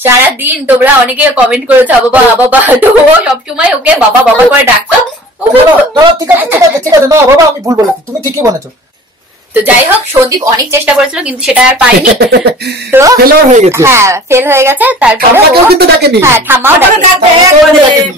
সারাদিন তোমরা অনেকে কমেন্ট করেছো বাবা বাবা, তো ও সবসময় ওকে বাবা বাবা করে ডাকতো। ঠিক আছে ঠিক আছে ঠিক আছে, না বাবা আমি ভুল বলেছি, তুমি ঠিকই বলেছো। তো যাই হোক, সন্দীপ অনেক চেষ্টা করেছিল কিন্তু সেটা আর পায়নি, তো ফেল হয়ে গেছে। হ্যাঁ, ফেল হয়ে গেছে। তারপরে ঠাম্মাকেও কিন্তু ডাকেনি। হ্যাঁ, ঠাম্মাও ডাকে,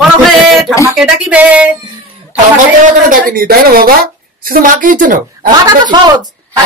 বড় হয়ে ঠাম্মাকে ডাকিবে। ঠাম্মাকেও ডাকেনি, তাই না বাবা? শুধু মাকেই চেনো? মাটা তো সহজ,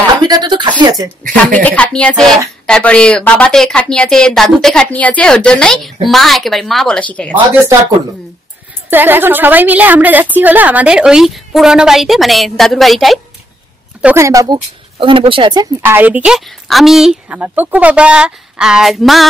ঠাম্মিটা তো খাটনি আছে, ঠাম্মিতে খাটনি আছে, তারপরে বাবাতে খাটনি আছে, দাদুতে খাটনি আছে, ওর জন্যই মা একেবারে মা বলা শিখে গেছে। মা দিয়ে স্টার্ট করলো। তো এখন সবাই মিলে আমরা যাচ্ছি হলো আমাদের ওই পুরোনো বাড়িতে, মানে দাদুর বাড়িটাই। তো ওখানে বাবু ওখানে বসে আছে, আর এদিকে আমি, আমার পক্কু বাবা আর মা,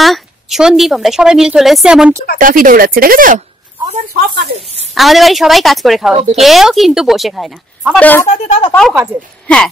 সন্দীপ, আমরা সবাই মিলে চলে এসেছি। এমনকি টফি দৌড়াচ্ছে, দেখেছো? আমাদের বাড়ি সবাই কাজ করে খাওয়া, কেউ কিন্তু বসে খায় না। হ্যাঁ,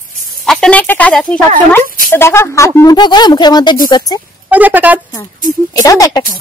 একটা না একটা কাজ আছে সবসময়। তো দেখো হাত মুঠো করে মুখের মধ্যে ঢুকাচ্ছে, ওই যে একটা কাজ। এটাও তো একটা কাজ।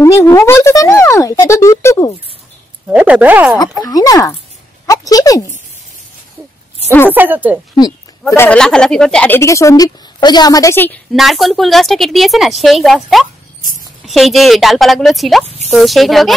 তুমি হুঁ বলছো কেন? এটা তো দুধটুকু হাত খায় না, হাত খেয়ে দেনি, লাফালাফি করছে। আর এদিকে সন্দীপ ওই যে আমাদের সেই নারকল কুল গাছটা কেটে দিয়েছে না, সেই গাছটা, সেই যে ডালপালা গুলো ছিল, তো সেইগুলোকে।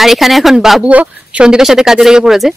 আর এখানে এখন বাবুও সন্দীপের সাথে কাজে লেগে পড়েছে।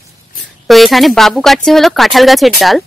তো এখানে বাবু কাটছে হলো কাঁঠাল গাছের ডাল,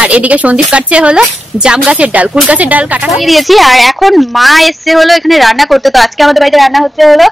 আর এদিকে সন্দীপ কাটছে হলো জাম গাছের ডাল। কুল গাছের ডাল কাটা হয়ে দিয়েছি, আর এখন মা এসছে হলো এখানে রান্না করতে। তো আজকে আমাদের বাড়িতে রান্না হচ্ছে হলো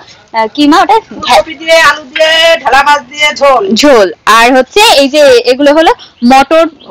কি মা, ওটা কপি দিয়ে, আলু দিয়ে, ঢালা মাছ দিয়ে ঝোল, আর হচ্ছে এই যে এগুলো হলো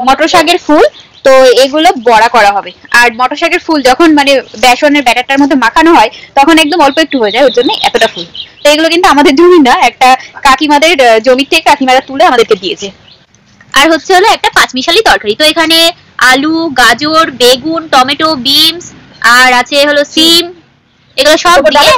মটর শাকের ফুল। তো এগুলো বড়া করা হবে। আর মটর শাকের ফুল যখন মানে বেসনের ব্যাটারটার মধ্যে মাখানো হয় তখন একদম অল্প একটু হয়ে যায়, ওর জন্য এতটা ফুল। তো এগুলো কিন্তু আমাদের জমি না, একটা কাকিমাদের জমি থেকে কাকিমারা তুলে আমাদেরকে দিয়েছে। আর হচ্ছে হলো একটা পাঁচমিশালি তরকারি। তো এখানে আলু, গাজর, বেগুন, টমেটো, বিনস, আর আছে হলো সিম, এগুলো সব দিয়ে,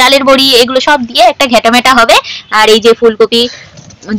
ডালের বড়ি, এগুলো সব দিয়ে একটা ঘেটামেটা হবে। আর এই যে ফুলকপি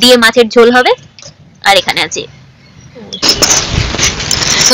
দিয়ে মাছের ঝোল হবে। আর এখানে আছে,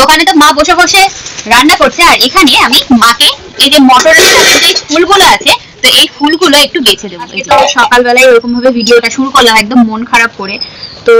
ওখানে তো মা বসে বসে রান্না করছে, আর এখানে আমি মাকে এই যে মটরের যে ফুলগুলো আছে, তো এই ফুলগুলো একটু বেছে দেবো। সকালবেলায় এরকম ভাবে ভিডিওটা শুরু করলাম একদম মন খারাপ করে। তো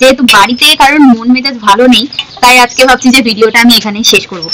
যেহেতু বাড়িতে কারণ মন মেজাজ ভালো নেই, তাই আজকে ভাবছি যে ভিডিওটা আমি এখানেই শেষ করব।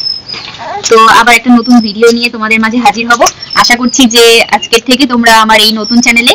তো আবার একটা নতুন ভিডিও নিয়ে তোমাদের মাঝে হাজির হব। আশা করছি যে আজকের থেকে তোমরা আমার এই নতুন চ্যানেলে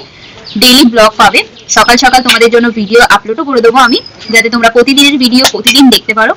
ডেইলি ব্লগ পাবে। সকাল সকাল তোমাদের জন্য ভিডিও আপলোডও করে দেবো আমি, যাতে তোমরা প্রতিদিনের ভিডিও প্রতিদিন দেখতে পারো।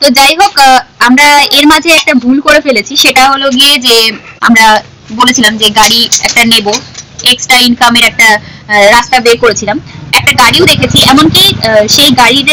তো যাই হোক, আমরা এর মাঝে একটা ভুল করে ফেলেছি, সেটা হলো গিয়ে যে আমরা বলেছিলাম যে গাড়ি একটা নেব, এক্সট্রা ইনকামের একটা রাস্তা বের করেছিলাম। একটা গাড়িও দেখেছি, এমনকি সেই গাড়ির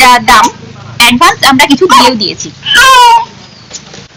যা দাম অ্যাডভান্স আমরা কিছু দিয়েও দিয়েছি।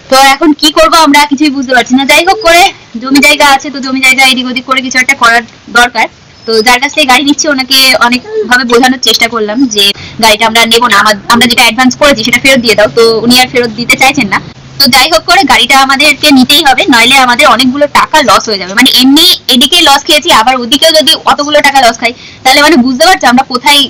তো এখন কি করব আমরা কিছুই বুঝতে পারছি না। যাই হোক করে জমি জায়গা আছে, তো জমি জায়গা এদিক ওদিক করে কিছু একটা করার দরকার। তো যার কাছ থেকে গাড়ি নিচ্ছি ওনাকে অনেক ভাবে বোঝানোর চেষ্টা করলাম যে গাড়িটা আমরা নেবো না, আমরা যেটা অ্যাডভান্স করেছি সেটা ফেরত দিয়ে দাও। তো উনি আর ফেরত দিতে চাইছেন না। তো যাই হোক করে গাড়িটা আমাদেরকে নিতেই হবে, নইলে আমাদের অনেকগুলো টাকা লস হয়ে যাবে। মানে এমনি এদিকে লস খেয়েছি, আবার ওদিকেও যদি অতগুলো টাকা লস খাই তাহলে মানে বুঝতে পারছো আমরা কোথায়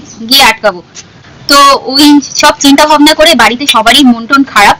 গিয়ে আটকাবো। তো ওই সব চিন্তা ভাবনা করে বাড়িতে সবারই মন টন খারাপ।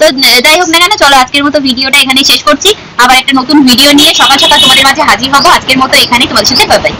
তো যাই হোক না কেন, চলো আজকের মতো ভিডিওটা এখানে শেষ করছি। আবার একটা নতুন ভিডিও নিয়ে সকাল সকাল তোমাদের মাঝে হাজির হবো। আজকের মতো এখানেই তোমাদের সাথে বাই বাই।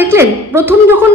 দেখলেন প্রথম যখন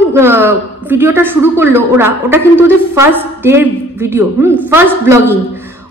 ভিডিওটা শুরু করলো ওটা কিন্তু ওদের first day video, first blogging,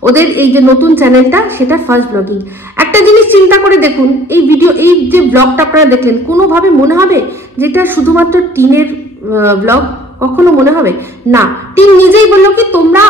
ওদের এই যে নতুন চ্যানেলটা সেটা ফার্স্ট ব্লগিং। একটা জিনিস চিন্তা করে দেখুন, এই যে ব্লগটা আপনারা দেখলেন, কোনোভাবে মনে হবে যেটা শুধুমাত্র টিনের ব্লগ? কখনো মনে হবে না। টিন নিজেই বললো কি তোমরা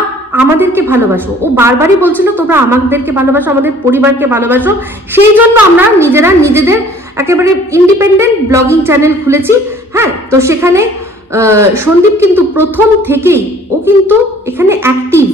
আমাদেরকে ভালোবাসো, ও বারবারই বলছিল তোমরা আমাদেরকে ভালোবাসো, আমাদের পরিবারকে ভালোবাসো, সেই জন্য আমরা নিজেদের একেবারে ইন্ডিপেন্ডেন্ট ব্লগিং চ্যানেল খুলেছি। হ্যাঁ, তো সেখানে সন্দীপ কিন্তু প্রথম থেকেই ও কিন্তু এখানে অ্যাক্টিভ,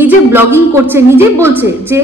নিজে ব্লগিং করছে, নিজে বলছে যে,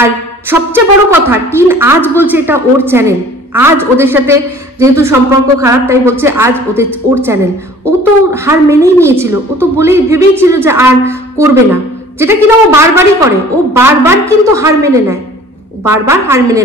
আর সবচেয়ে বড় কথা টিন আজ বলছে এটা ওর চ্যানেল, আজ ওদের সাথে যেহেতু সম্পর্ক খারাপ তাই বলছে আজ ওর চ্যানেল। ও তো হার মেনেই নিয়েছিল, ও তো ভেবেই ছিল যে আর করবে না, যেটা কিনা ও বারবারই করে, ও বারবার কিন্তু হার মেনে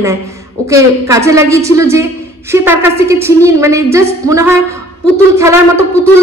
নেয়, ওকে কাজে লাগিয়েছিল যে সে তার কাছ থেকে ছিনিয়ে, মানে জাস্ট মনে হয় পুতুল খেলার মতো পুতুল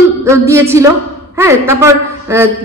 দিয়েছিল। হ্যাঁ, তারপর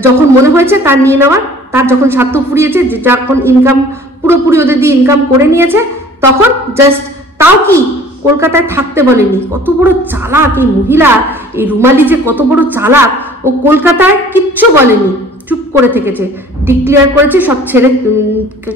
যখন মনে হয়েছে তার নিয়ে নেওয়ার, তার যখন স্বার্থ ফুরিয়েছে, যখন ইনকাম পুরোপুরি ওদের দিয়ে ইনকাম করে নিয়েছে, তখন জাস্ট তাও কি কলকাতায় থাকতে বলেনি। কত বড় চালাক এই মহিলা, এই রুমালি যে কত বড় চালাক, ও কলকাতায় কিচ্ছু বলেনি, চুপ করে থেকেছে, ডিক্লেয়ার করেছে, সব ছেড়ে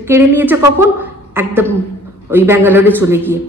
কেড়ে নিয়েছে। কখন? একদম ওই ব্যাঙ্গালোরে চলে গিয়ে।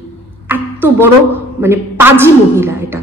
এত বড় মানে পাজি মহিলা, এটা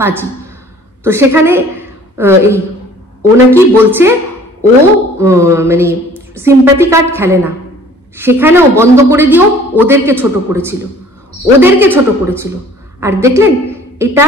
পাজি। তো সেখানে এই ও নাকি বলছে ও মানে সিম্প্যাথি কার্ড খেলে না, সেখানেও বন্ধ করে দিয়েও ওদেরকে ছোট করেছিল। আর দেখলেন এটা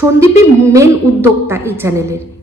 সন্দীপই মেন উদ্যোক্তা,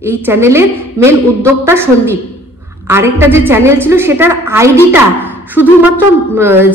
এই চ্যানেলের মেন উদ্যোক্তা সন্দীপ। আরেকটা যে চ্যানেল ছিল সেটার আইডিটা শুধুমাত্র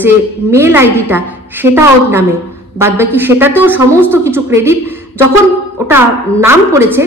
যে মেল আইডিটা সেটা ওর নামে, বাদবাকি সেটাতেও সমস্ত কিছু ক্রেডিট যখন ওটা নাম করেছে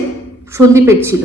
সন্দীপের ছিল।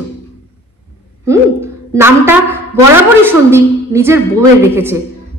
নামটা বরাবরই সন্দীপ নিজের বউয়ের রেখেছে।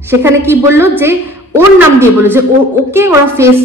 সেখানে কি বললো যে ওর নাম দিয়ে বলে যে ওকে ওরা ফেস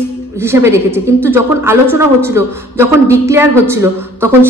হিসাবে রেখেছে, কিন্তু যখন আলোচনা হচ্ছিল, যখন ডিক্লেয়ার হচ্ছিল, তখন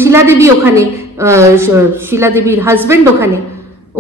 শিলাদেবীর হাজবেন্ড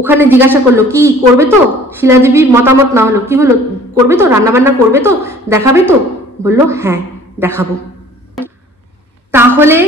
ওখানে জিজ্ঞাসা করলো কি করবে তো, শিলাদেবীর মতামত না হলো, কি হলো, করবে তো, রান্নাবান্না করবে তো, দেখাবে তো, বললো হ্যাঁ দেখাবো। তাহলে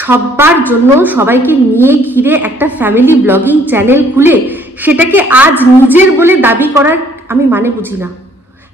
সবার জন্য সবাইকে নিয়ে ঘিরে একটা ফ্যামিলি ব্লগিং চ্যানেল খুলে সেটাকে আজ নিজের বলে দাবি করার আমি মানে বুঝি না।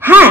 হ্যাঁ,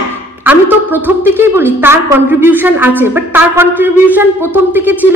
আমি তো প্রথম থেকেই বলি তার কন্ট্রিবিউশন আছে, বাট তার কন্ট্রিবিউশন প্রথম থেকে ছিল,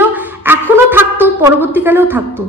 এখনো থাকতো, পরবর্তীকালেও থাকতো।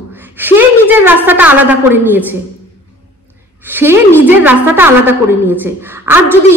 সে নিজের রাস্তাটা আলাদা করে নিয়েছে। আর যদি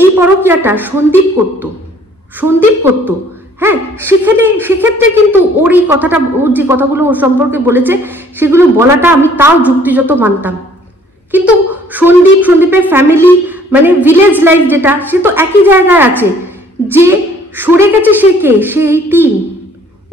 এই পরকীয়াটা সন্দীপ করতো, হ্যাঁ, সেক্ষেত্রে কিন্তু ওর এই কথাটা, ওর যে কথাগুলো ওর সম্পর্কে বলেছে সেগুলো বলাটা আমি তাও যুক্তিযুক্ত মানতাম। কিন্তু সন্দীপের ফ্যামিলি মানে ভিলেজ লাইফ যেটা, সে তো একই জায়গায় আছে। যে সরে গেছে সে কে? সে এই টিন।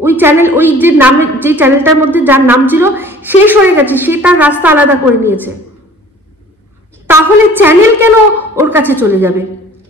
ওই চ্যানেল, ওই যে নামে, যে চ্যানেলটার মধ্যে যার নাম ছিল সে সরে গেছে, সে তার রাস্তা আলাদা করে নিয়েছে। তাহলে চ্যানেল কেন ওর কাছে চলে যাবে?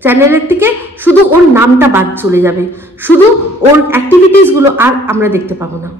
চ্যানেলের থেকে শুধু ওর নামটা বাদ চলে যাবে, শুধু ওর অ্যাক্টিভিটিস গুলো আর আমরা দেখতে পাবো না।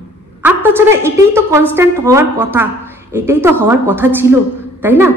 আর তাছাড়া এটাই তো কনস্ট্যান্ট হওয়ার কথা, এটাই তো হওয়ার কথা ছিল, তাই না?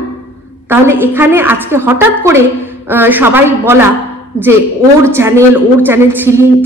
তাহলে এখানে আজকে হঠাৎ করে সবাই বলা যে ওর চ্যানেল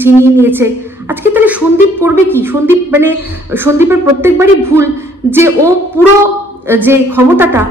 ছিনিয়ে নিয়েছে। আজকে তাহলে সন্দীপ করবে কি? সন্দীপের প্রত্যেকবারই ভুল যে ও পুরো যে ক্ষমতাটা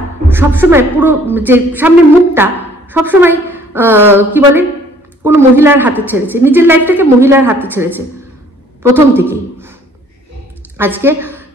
সবসময়, পুরো যে সামনে মুখটা সবসময় কি বলে কোনো মহিলার হাতে ছেড়েছে, নিজের লাইফটাকে মহিলার হাতে ছেড়েছে প্রথম থেকেই। আজকে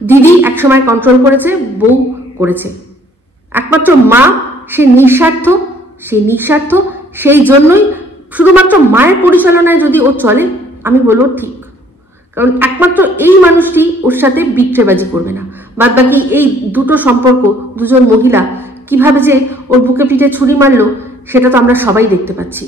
দিদি একসময় কন্ট্রোল করেছে, বউ করেছে, একমাত্র মা সে নিঃস্বার্থ, সেই জন্যই শুধুমাত্র মায়ের পরিচালনায় যদি ও চলে আমি বলবো ঠিক, কারণ একমাত্র এই মানুষটি ওর সাথে বিট্রেবাজি করবে না। বাদ বাকি এই দুটো সম্পর্ক, দুজন মহিলা কিভাবে যে ওর বুকে পিঠে ছুরি মারলো সেটা তো আমরা সবাই দেখতে পাচ্ছি।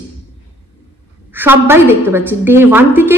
ডে 1 থেকে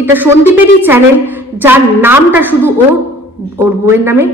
এটা সন্দীপেরই চ্যানেল, যার নামটা শুধু ওর বউয়ের নামে,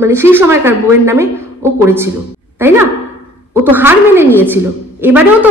মানে সেই সময়কার বউয়ের নামে ও করেছিল, তাই না? ও তো হার মেনে নিয়েছিল। এবারেও তো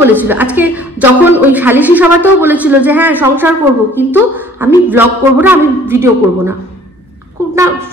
বলেছিল, আজকে যখন ওই সালিশি সভাতেও বলেছিল যে হ্যাঁ সংসার করব, কিন্তু আমি ব্লগ করবো না, আমি ভিডিও করবো না।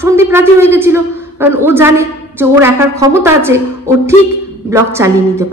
সন্দীপ রাজি হয়ে গেছিল, কারণ ও জানে যে ওর একার ক্ষমতা আছে, ও ঠিক ব্লগ চালিয়ে নিতে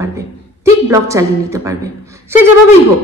পারবে, সে যেভাবেই হোক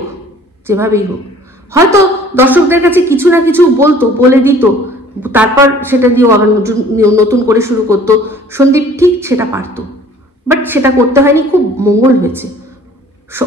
যেভাবেই হোক। হয়তো দর্শকদের কাছে কিছু না কিছু বলতো, বলে দিত, তারপর সেটা দিয়ে আবার নতুন করে শুরু করতো। সন্দীপ ঠিক সেটা পারতো, বাট সেটা করতে হয়নি, খুব মঙ্গল হয়েছে।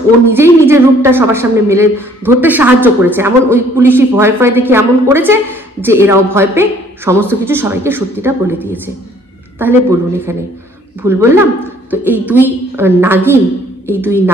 ও নিজেই নিজের রূপটা সবার সামনে মেলে ধরতে সাহায্য করেছে, এমন ওই পুলিশি ভয় ভয় দেখে এমন করেছে যে এরাও ভয় পেয়ে সমস্ত কিছু সবাইকে সত্যিটা বলে দিয়েছে। তাহলে বলুন এখানে ভুল বললাম? তো এই দুই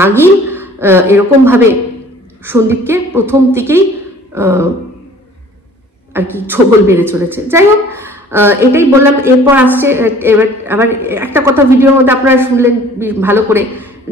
নাগিন এরকমভাবে সন্দীপকে প্রথম থেকেই আর কি ছোবল বেড়ে চলেছে। যাই হোক, এটাই বললাম। এরপর আসছে এবার আবার একটা কথা ভিডিওর মধ্যে আপনারা শুনলেন ভালো করে,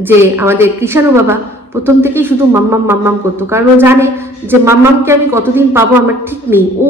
যে আমাদের কৃষাণু বাবা প্রথম থেকেই শুধু মাম্মাম করতো, কারণ ও জানে যে মাম্মামকে আমি কতদিন পাবো আমার ঠিক নেই। ও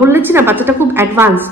বললেছি না, বাচ্চাটা খুব অ্যাডভান্স।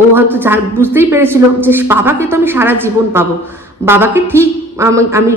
ও হয়তো বুঝতেই পেরেছিল যে বাবাকে তো আমি সারা জীবন পাবো, বাবাকে ঠিক আমি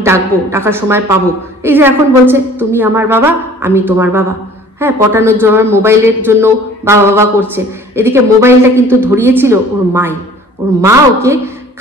ডাকার সময় পাবো। এই যে এখন বলছে তুমি আমার বাবা, আমি তোমার বাবা। হ্যাঁ, পটানোর জন্য মোবাইলের জন্য বাবা করছে। এদিকে মোবাইলটা কিন্তু ধরিয়েছিল ওর মা ওকে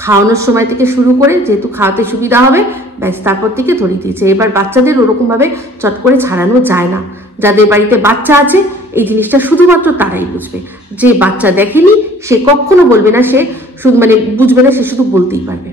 খাওয়ানোর সময় থেকে শুরু করে, যেহেতু খাওয়াতে সুবিধা হবে, ব্যাস তারপর থেকে ধরিয়ে দিয়েছে। এবার বাচ্চাদের ওরকমভাবে চট করে ছাড়ানো যায় না। যাদের বাড়িতে বাচ্চা আছে এই জিনিসটা শুধুমাত্র তারাই বুঝবে। যে বাচ্চা দেখেনি সে কখনো বলবে না, সে শুধু বুঝবে না, সে শুধু বলতেই পারবে।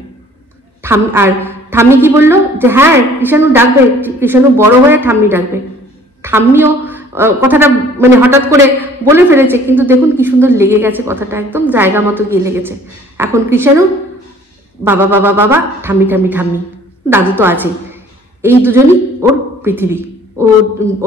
আর ঠাম্মি কি বললো যে হ্যাঁ কৃষাণু ডাকবে, কৃষাণু বড় হয়ে ঠাম্মি ডাকবে। ঠাম্মিও কথাটা হঠাৎ করে বলে ফেলেছে, কিন্তু দেখুন কি সুন্দর লেগে গেছে, কথাটা একদম জায়গা মতো গিয়ে লেগেছে। এখন কৃষাণু বাবা বাবা বাবা, ঠাম্মি ঠাম্মি ঠাম্মি, দাদু তো আছেই। এই দুজনই ওর পৃথিবী।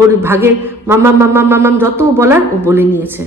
ওর ভাগে মাম্মাম যত বলার ও বলে নিয়েছে।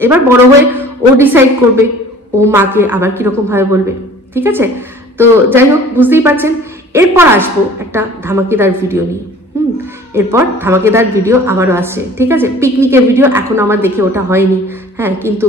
এবার বড় হয়ে ও ডিসাইড করবে ও মাকে আবার কিরকম ভাবে বলবে। ঠিক আছে, তো যাই হোক, বুঝতেই পারছেন। এরপর আসবো একটা ধামাকেদার ভিডিও নিয়ে। এরপর ধামাকেদার ভিডিও আবারও আসছে। ঠিক আছে, পিকনিকের ভিডিও এখনো আমার দেখে ওটা হয়নি। হ্যাঁ, কিন্তু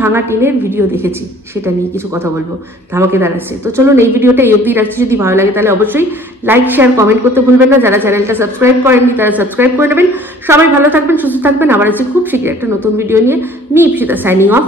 ভাঙা টিনের ভিডিও দেখেছি, সেটা নিয়ে কিছু কথা বলবো। ধামাকেদার আসছে। তো চলুন এই ভিডিওটা এই অবধি রাখছি। যদি ভালো লাগে তাহলে অবশ্যই লাইক, শেয়ার, কমেন্ট করতে ভুলবেন না। যারা চ্যানেলটা সাবস্ক্রাইব করেননি তারা সাবস্ক্রাইব করে নেবেন। সবাই ভালো থাকবেন, সুস্থ থাকবেন। আবার আসছি খুব শীঘ্রই একটা নতুন ভিডিও নিয়ে। Me Ipsita signing off.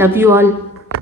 Love you all.